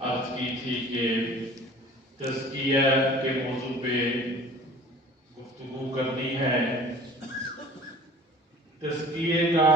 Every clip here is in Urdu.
عرض کی تھی کہ تزکیہ کے موضوع پہ گفتگو کرنی ہے۔ تزکیے کا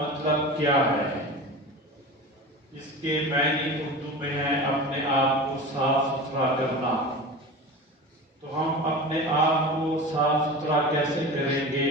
مطلب کیا ہے؟ اس کے معنی اردو میں ہے اپنے آپ کو صاف ستھرا کرنا۔ تو ہم اپنے آپ کو صاف ستھرا کیسے کریں گے؟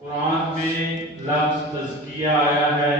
قرآن میں لفظ تزکیہ آیا ہے،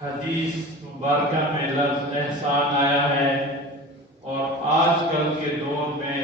حدیث مبارکہ میں لفظ احسان آیا ہے، اور آج کل کے دور میں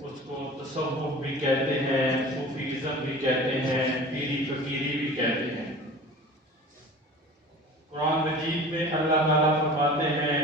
اس کو تصوف بھی کہتے ہیں، صوفیزم بھی کہتے ہیں، پیری فقیری بھی کہتے ہیں۔ قرآن مجید میں اللہ تعالیٰ فرماتے ہیں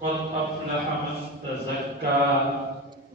قد افلح من تزکیٰ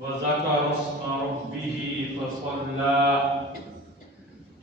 وذکر اسم ربہ فصلی،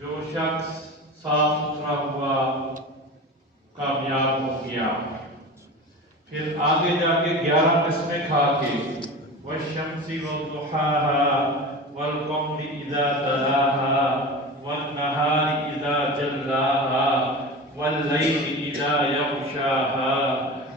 جو شخص صاف ستھرا ہوا کامیاب ہو گیا۔ پھر آگے جا کے 11 قسمیں کھا کے والشمس وضحاها والقمر اذا تلاها والنهار اذا جلاها والليل اذا يغشاها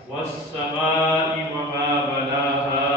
والسماء وما بناها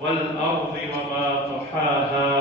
والارض وما طحاها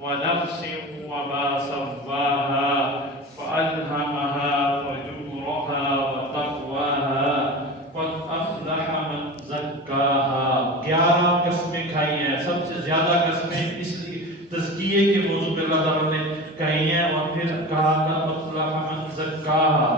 ونفس وما سواها فألهمها فجورها وتقواها قد افلح من زکاها۔ 11 قسمیں کھائی ہیں، سب سے زیادہ قسمیں اس تزکیے کے موضوع پہ اللہ تعالیٰ نے کہی ہیں، اور پھر کہا قد افلح من زکاها،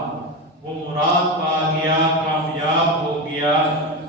وہ مراد پا گیا، کامیاب ہو گیا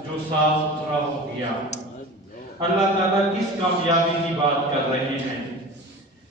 جو صاف ستھرا ہو گیا۔ اللہ تعالیٰ کس کامیابی کی بات کر رہے ہیں؟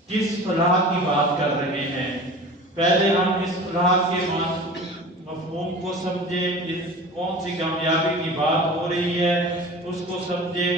کس فلاح کی بات کر رہے ہیں؟ پہلے ہم اس فلاح کے مفہوم کو سمجھیں، کون سی کامیابی کی بات ہو رہی ہے اس کو سمجھیں،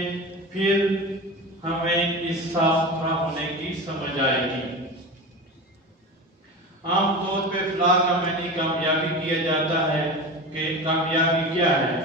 پھر ہمیں اس صاف ستھرا ہونے کی سمجھ آئے گی۔ عام طور پہ فلاح کا معنی کامیابی کیا جاتا ہے کہ کامیابی کیا ہے؟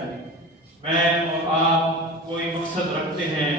میں اور آپ کوئی مقصد رکھتے ہیں،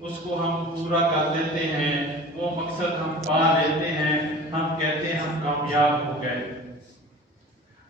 اس کو ہم پورا کر لیتے ہیں، وہ مقصد ہم پا لیتے ہیں، ہم کہتے ہیں ہم کامیاب ہو گئے۔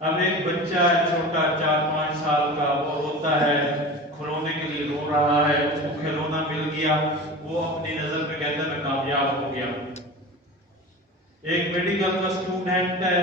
اب ایک بچہ چھوٹا 4-5 سال کا، وہ روتا ہے، کھلونے کے لیے رو رہا ہے، اس کو کھلونا مل گیا، وہ اپنی نظر پہ کہتا ہے میں کامیاب ہو گیا۔ ایک میڈیکل کا اسٹوڈنٹ ہے،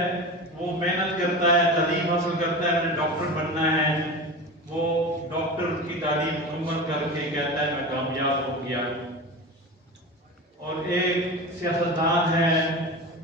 وہ محنت کرتا ہے، تعلیم حاصل کرتا ہے، میں ڈاکٹر بننا ہے، وہ ڈاکٹر کی تعلیم مکمل کر کے کہتا ہے میں کامیاب ہو گیا۔ اور ایک سیاستدان ہے،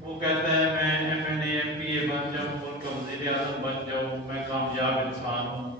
وہ کہتا ہے میں MNA MPA بن جاؤں، ملک کا وزیر اعظم بن جاؤں، میں کامیاب انسان ہوں۔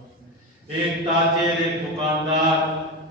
ایک تاجر، ایک دکاندار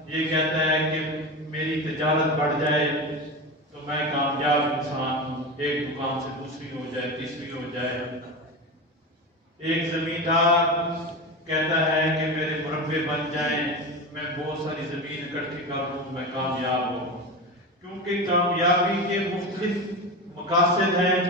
یہ کہتا ہے کہ میری تجارت بڑھ جائے تو میں کامیاب انسان ہوں، ایک دکان سے دوسری ہو جائے، تیسری ہو جائے۔ ایک زمیندار کہتا ہے کہ میرے مربے بن جائیں، میں بہت ساری زمین اکٹھی کر لوں، میں کامیاب ہوں۔ کیونکہ کامیابی کے مختلف مقاصد ہیں،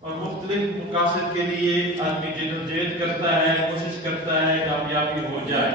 اور مختلف مقاصد کے لیے آدمی جدوجہد کرتا ہے، کوشش کرتا ہے کامیابی ہو جائے۔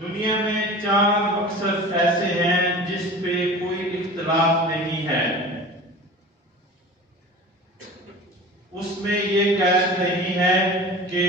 دنیا میں 4 مقصد ایسے ہیں جس پہ کوئی اختلاف نہیں ہے، اس میں یہ قید نہیں ہے کہ